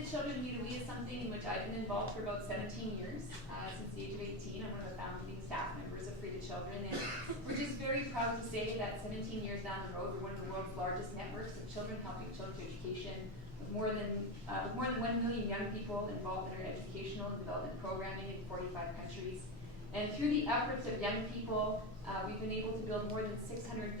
the Children Meet We is something in which I've been involved for about 17 years, since the age of 18. I'm one of the founding staff members of Free the Children, and we're just very proud to say that 17 years down the road, we're one of the world's largest networks of children helping children to education, with more than 1 million young people involved in our educational and development programming in 45 countries. And through the efforts of young people, we've been able to build more than 650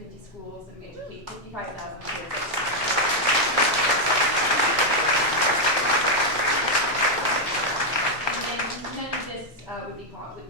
schools and educate 55,000 kids.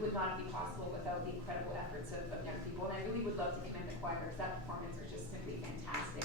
Would not be possible without the incredible efforts of young people. And I really would love to commend the choirs. That performance was just simply fantastic.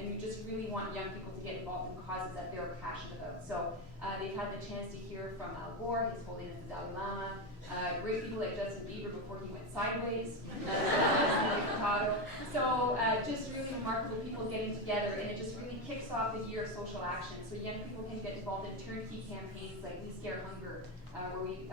And we just really want young people to get involved in causes that they're passionate about. So they've had the chance to hear from Al Gore, His Holiness the Dalai Lama, great people like Justin Bieber before he went sideways, so just really remarkable people getting together, and it just really kicks off the year of social action. So young people can get involved in turnkey campaigns like We Scare Hunger, where we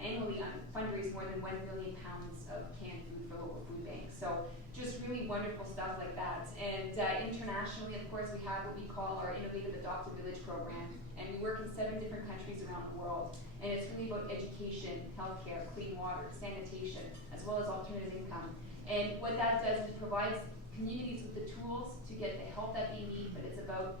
annually fundraise more than 1 million pounds of canned food for local food banks. So just really wonderful stuff like that. And internationally, of course, we have what we call our Innovative Adopt a Village program, and we work in 7 different countries around the world. And it's really about education, healthcare, clean water, sanitation, as well as alternative income. And what that does is it provides communities with the tools to get the help that they need, but it's about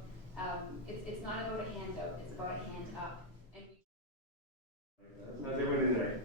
it's not about a handout, it's about a hand up. How's everyone today?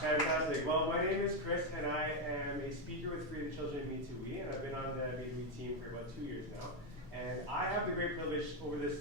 Fantastic. Well, my name is Chris, and I am a speaker with Free the Children Meet We, and I've been on the Meet We team for about 2 years now. And I have the great privilege over this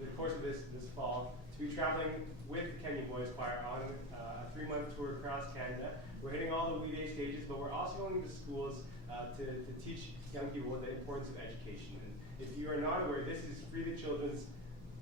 the course of this fall to be traveling with the Kenyan Boys Choir on a 3-month tour across Canada. We're hitting all the weekday stages, but we're also going to schools to teach young people the importance of education. And if you are not aware, this is Free the Children's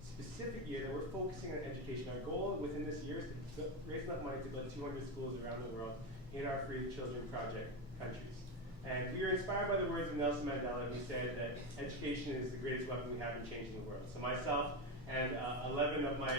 specific year that we're focusing on education. Our goal within this year is to raise enough money to build 200 schools around the world in our Free the Children project countries. And we are inspired by the words of Nelson Mandela, who said that education is the greatest weapon we have in changing the world. So myself and 11 of my,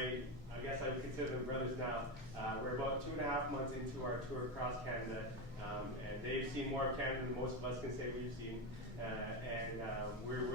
I guess I would consider them brothers now, we're about 2.5 months into our tour across Canada, and they've seen more of Canada than most of us can say we've seen. We're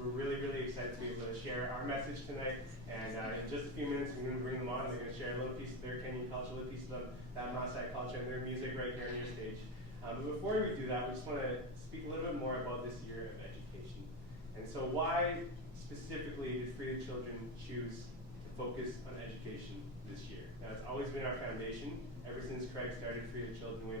really excited to be able to share our message tonight. And in just a few minutes, we're going to bring them on. They're going to share a little piece of their Kenyan culture, a little piece of that Maasai culture, and their music right here on your stage. But before we do that, we just want to speak a little bit more about this year of education. And so why specifically did Free the Children choose to focus on education this year? Now, it's always been our foundation. Ever since Craig started Free the Children way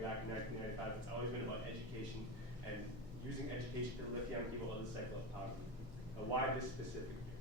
back in 1995, it's always been about education and using education to lift young people out of the cycle of poverty. Now, why this specific year?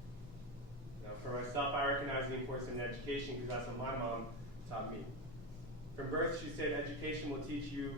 Now, for myself, I recognize the importance of education because that's what my mom taught me. From birth, she said education will teach you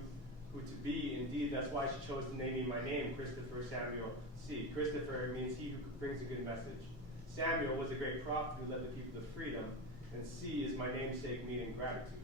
who to be. Indeed, that's why she chose to name me my name, Christopher Samuel C. Christopher means he who brings a good message. Samuel was a great prophet who led the people to freedom, and C is my namesake, meaning gratitude.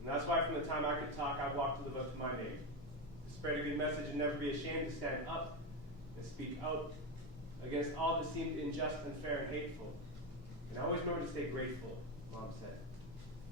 And that's why from the time I could talk, I walked to live up to my name. To spread a good message and never be ashamed to stand up and speak out against all that seemed unjust, unfair, and hateful. And I always remember to stay grateful, Mom said.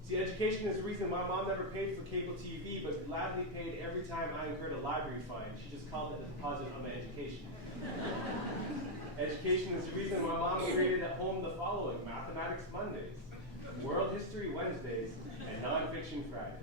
See, education is the reason my mom never paid for cable TV, but gladly paid every time I incurred a library fine. She just called it a deposit on my education. Education is the reason my mom created at home the following: Mathematics Mondays, World History Wednesdays, and Nonfiction Fridays.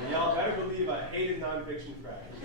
And y'all better believe I hated Nonfiction Fridays.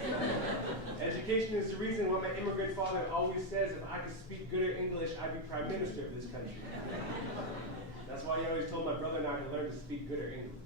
Education is the reason why my immigrant father always says if I could speak gooder English, I'd be Prime Minister of this country. That's why he always told my brother and I to learn to speak gooder English.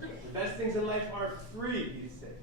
The best things in life are free, he'd say.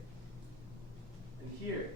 And here,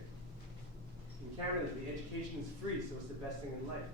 in Canada, the education is free, so it's the best thing in life.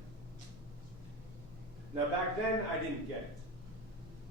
Now, back then, I didn't get it.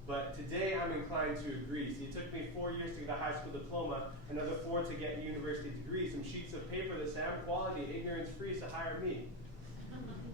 But today, I'm inclined to agree. See, it took me 4 years to get a high school diploma, another 4 to get a university degree, some sheets of paper that say I'm quality, ignorance free, so hire me.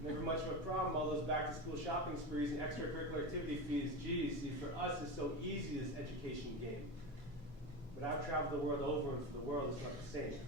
Never much of a problem, all those back-to-school shopping sprees and extracurricular activity fees. Geez, see, for us, it's so easy, this education game. But I've traveled the world over, and for the world, it's not the same.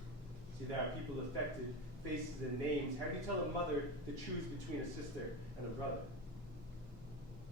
See, there are people affected, faces and names. How do you tell a mother to choose between a sister and a brother?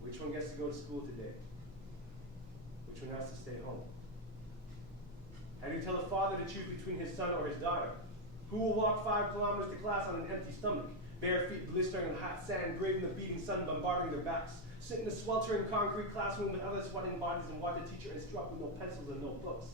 Which one gets to go to school today? Which one has to stay home? How do you tell a father to choose between his son or his daughter? Who will walk 5 kilometers to class on an empty stomach? Bare feet blistering in hot sand, braving the beating sun, bombarding their backs. Sit in a sweltering concrete classroom with other sweating bodies and watch the teacher instruct with no pencils and no books.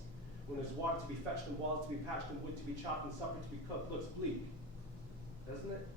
When there's water to be fetched and walls to be patched and wood to be chopped and supper to be cooked, looks bleak, doesn't it?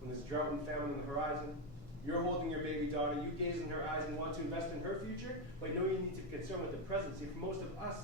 When there's drought and famine on the horizon, you're holding your baby daughter, you gaze in her eyes and want to invest in her future, but know you need to be concerned with the present. See, for most of us,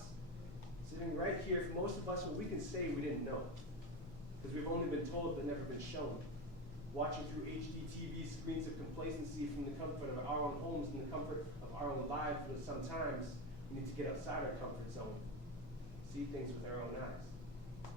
sitting right here, for most of us, we can say we didn't know. Because we've only been told but never been shown. Watching through HD TV screens of complacency from the comfort of our own homes and the comfort of our own lives, but sometimes we need to get outside our comfort zone, see things with our own eyes.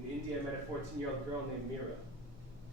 In India, I met a 14-year-old girl named Mira,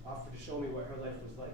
offered to show me what her life was like.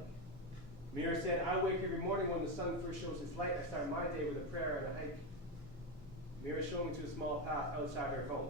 Mira said, I wake every morning when the sun first shows its light. I start my day with a prayer and a hike. Mira showed me to a small path outside her home,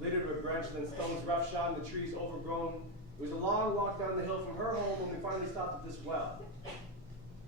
littered with branches and stones, roughshod and the trees overgrown. It was a long walk down the hill from her home when we finally stopped at this well.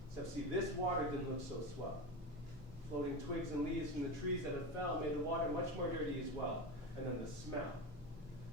Except see, this water didn't look so swell. Floating twigs and leaves from the trees that had fell made the water much more dirty as well. And then the smell.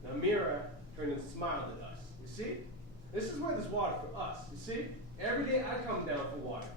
Now Mira turned and smiled at us. You see? This is where there's water for us. You see? Every day I come down for water.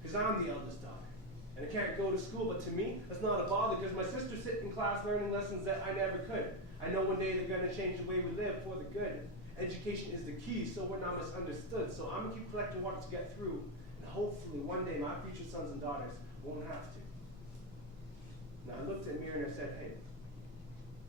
Because I'm the eldest daughter. And I can't go to school, but to me, that's not a bother because my sisters sit in class learning lessons that I never could. I know one day they're going to change the way we live for the good. Education is the key, so we're not misunderstood. So I'm going to keep collecting water to get through. And hopefully one day my future sons and daughters won't have to. Now I looked at Mira and I said, hey,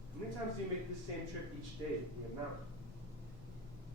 how many times do you make this same trip each day from your mountain?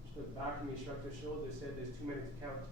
She looked back at me, shrugged her shoulders, said there's too many to count.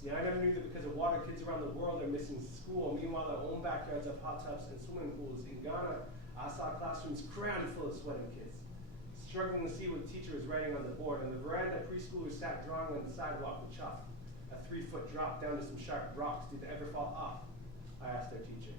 See, I never knew that because of water, kids around the world are missing school. Meanwhile, their own backyards have hot tubs and swimming pools. In Ghana, I saw classrooms crammed full of sweating kids, struggling to see what the teacher was writing on the board. On the veranda, preschoolers sat drawing on the sidewalk with chalk. A 3-foot drop down to some sharp rocks. Did they ever fall off? I asked their teacher.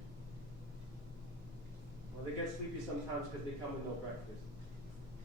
Well, they get sleepy sometimes because they come with no breakfast.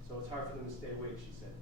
So it's hard for them to stay awake, she said.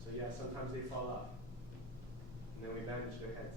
So yeah, sometimes they fall off. And then we bandage their heads.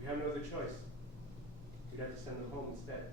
We have no other choice. We'd have to send them home instead.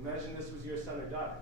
Imagine this was your son or daughter.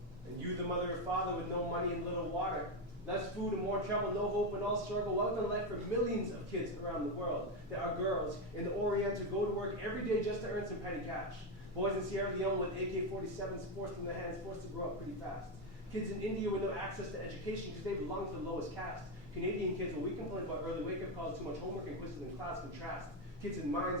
And you, the mother or father, with no money and little water. Less food and more trouble, no hope and all struggle. Welcome to life for millions of kids around the world. There are girls in the Orient who go to work every day just to earn some petty cash. Boys in Sierra Leone with AK-47s forced in their hands, forced to grow up pretty fast. Kids in India with no access to education because they belong to the lowest caste. Canadian kids, when we complain about early wake-up calls, too much homework and quizzes in class contrast. Kids in mines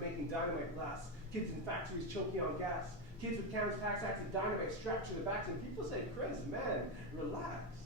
making dynamite blasts. Kids in factories choking on gas. Kids with cameras, packs of dynamite strapped to their backs. And people say, Chris, man, relax.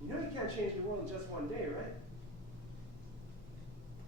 You know you can't change the world in just one day, right?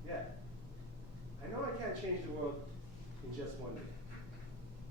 Yeah. I know I can't change the world in just one day.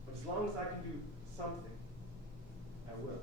But as long as I can do something, I will.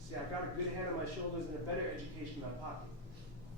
See, I've got a good head on my shoulders and a better education in my pocket.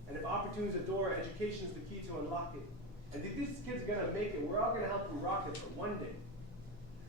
And if opportunity's a door, education is the key to unlock it. And if these kids are going to make it, we're all going to help them rock it for one day.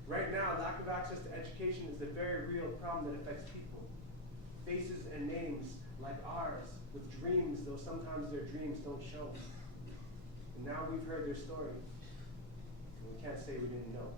Right now, lack of access to education is a very real problem that affects people. Faces and names like ours, with dreams, though sometimes their dreams don't show. And now we've heard their story, and we can't say we didn't know.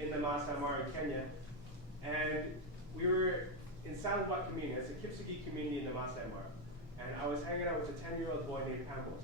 In the Maasai Mara in Kenya, and we were in community. It's a Kipsigi community in the Maasai Mara, and I was hanging out with a 10-year-old boy named Pamos,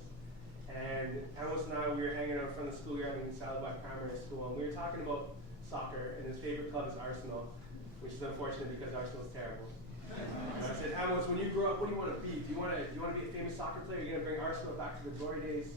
and Pamos and I, we were hanging out in front of the schoolyard in Saddleback Primary School, and we were talking about soccer, and his favorite club is Arsenal, which is unfortunate because Arsenal's terrible. And I said, Pamos, when you grow up, what do you want to be? Do you want to be a famous soccer player? You're going to bring Arsenal back to the glory days?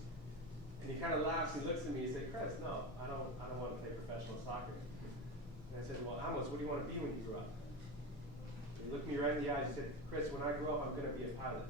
And he kind of laughs, he looks at me, he said, Chris, no, I don't want to play professional soccer. And I said, well, Amos, what do you want to be when you grow up? And he looked me right in the eyes, he said, Chris, when I grow up, I'm going to be a pilot.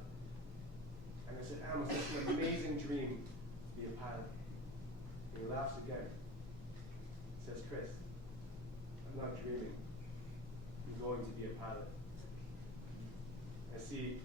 And I said, Amos, it's an amazing dream to be a pilot. And he laughs again. He says, Chris, I'm not dreaming. I'm going to be a pilot. I see,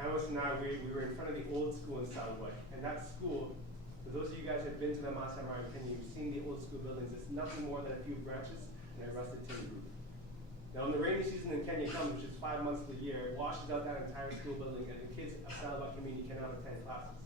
Amos and I, we were in front of the old school in Sarawak, and that school, for those of you guys who have been to the Maasai Mara in Kenya, you've seen the old school buildings. It's nothing more than a few branches and a rusted tin roof. Now, when the rainy season in Kenya comes, which is 5 months of the year, it washes out that entire school building, and the kids of Sarawak community cannot attend classes.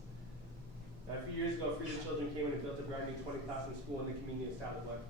Now, a few years ago, Free the Children came in and built a brand new 20-classroom school in the community of Sarawak.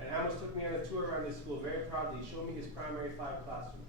And Amos took me on a tour around this school very proudly. He showed me his primary 5 classroom.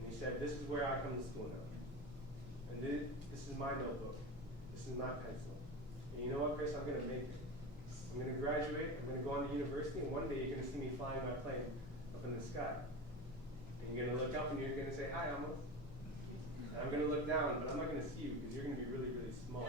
And he said, this is where I come to school now. And this is my notebook. This is my pencil. And you know what, Chris? I'm going to make it. I'm going to graduate. I'm going to go on to university. And one day you're going to see me flying my plane up in the sky. And you're going to look up and you're going to say, hi, Amos. And I'm going to look down, but I'm not going to see you because you're going to be really, really small.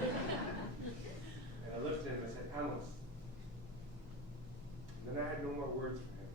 And I looked at him and I said, Amos. And then I had no more words for him.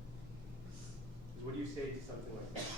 Because what do you say to something like that?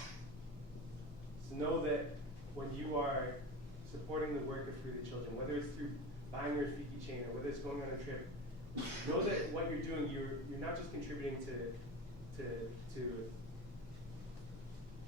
So know that when you are supporting the work of Free the Children, whether it's through buying your Rafiki chain or whether it's going on a trip, know that what you're doing, you're not just contributing to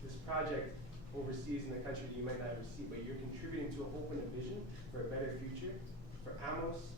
this project overseas in the country that you might not ever see, but you're contributing to a hope and a vision for a better future, for Amos,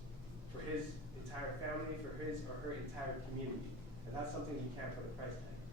for his entire family, for his or her entire community. And that's something you can't put a price tag on.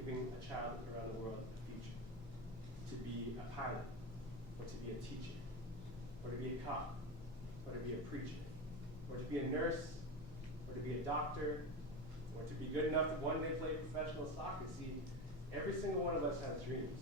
Giving a child around the world a future. To be a pilot, or to be a teacher, or to be a cop, or to be a preacher, or to be a nurse, or to be a doctor, or to be good enough to one day play professional soccer. See, every single one of us has dreams.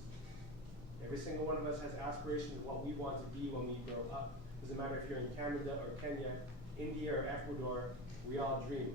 Every single one of us has aspirations of what we want to be when we grow up. Doesn't matter if you're in Canada or Kenya, India or Ecuador, we all dream.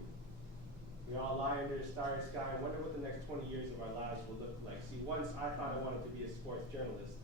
We all lie under a starry sky and wonder what the next 20 years of our lives will look like. See, once I thought I wanted to be a sports journalist,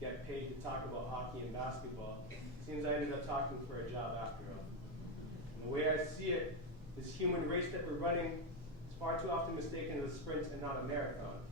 get paid to talk about hockey and basketball. Seems I ended up talking for a job after all. And the way I see it, this human race that we're running is far too often mistaken as a sprint and not a marathon.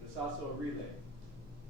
And it's also a relay.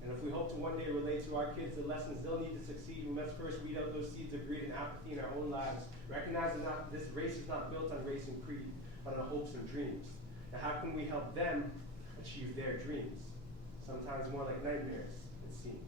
And if we hope to one day relate to our kids the lessons they'll need to succeed, we must first weed out those seeds of greed and apathy in our own lives. Recognize that this race is not built on race and creed, but on hopes and dreams. Now, how can we help them achieve their dreams? Sometimes more like nightmares, it seems,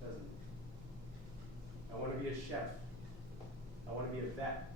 doesn't it? I want to be a chef. I want to be a vet.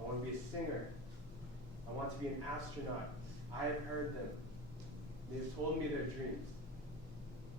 I want to be a singer. I want to be an astronaut. I have heard them. They've told me their dreams.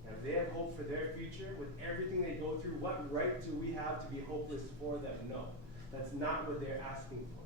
And if they have hope for their future, with everything they go through, what right do we have to be hopeless for them? No, that's not what they're asking for.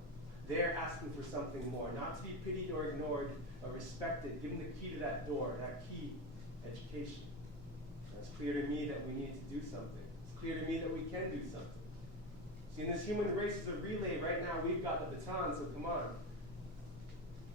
They're asking for something more, not to be pitied or ignored or respected. Give them the key to that door, that key, education. And it's clear to me that we need to do something. It's clear to me that we can do something. See, in this human race is a relay. Right now, we've got the baton, so come on.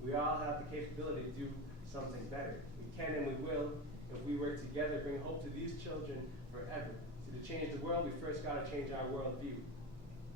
We all have the capability to do something better. We can and we will. If we work together, bring hope to these children forever. See, to change the world, we first got to change our worldview.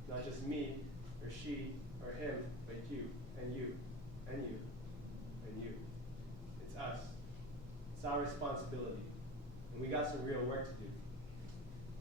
Not just me, or she, or him, but you, and you, and you, and you. It's us. It's our responsibility. And we got some real work to do.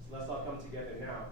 So let's all come together now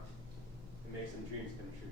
and make some dreams come true.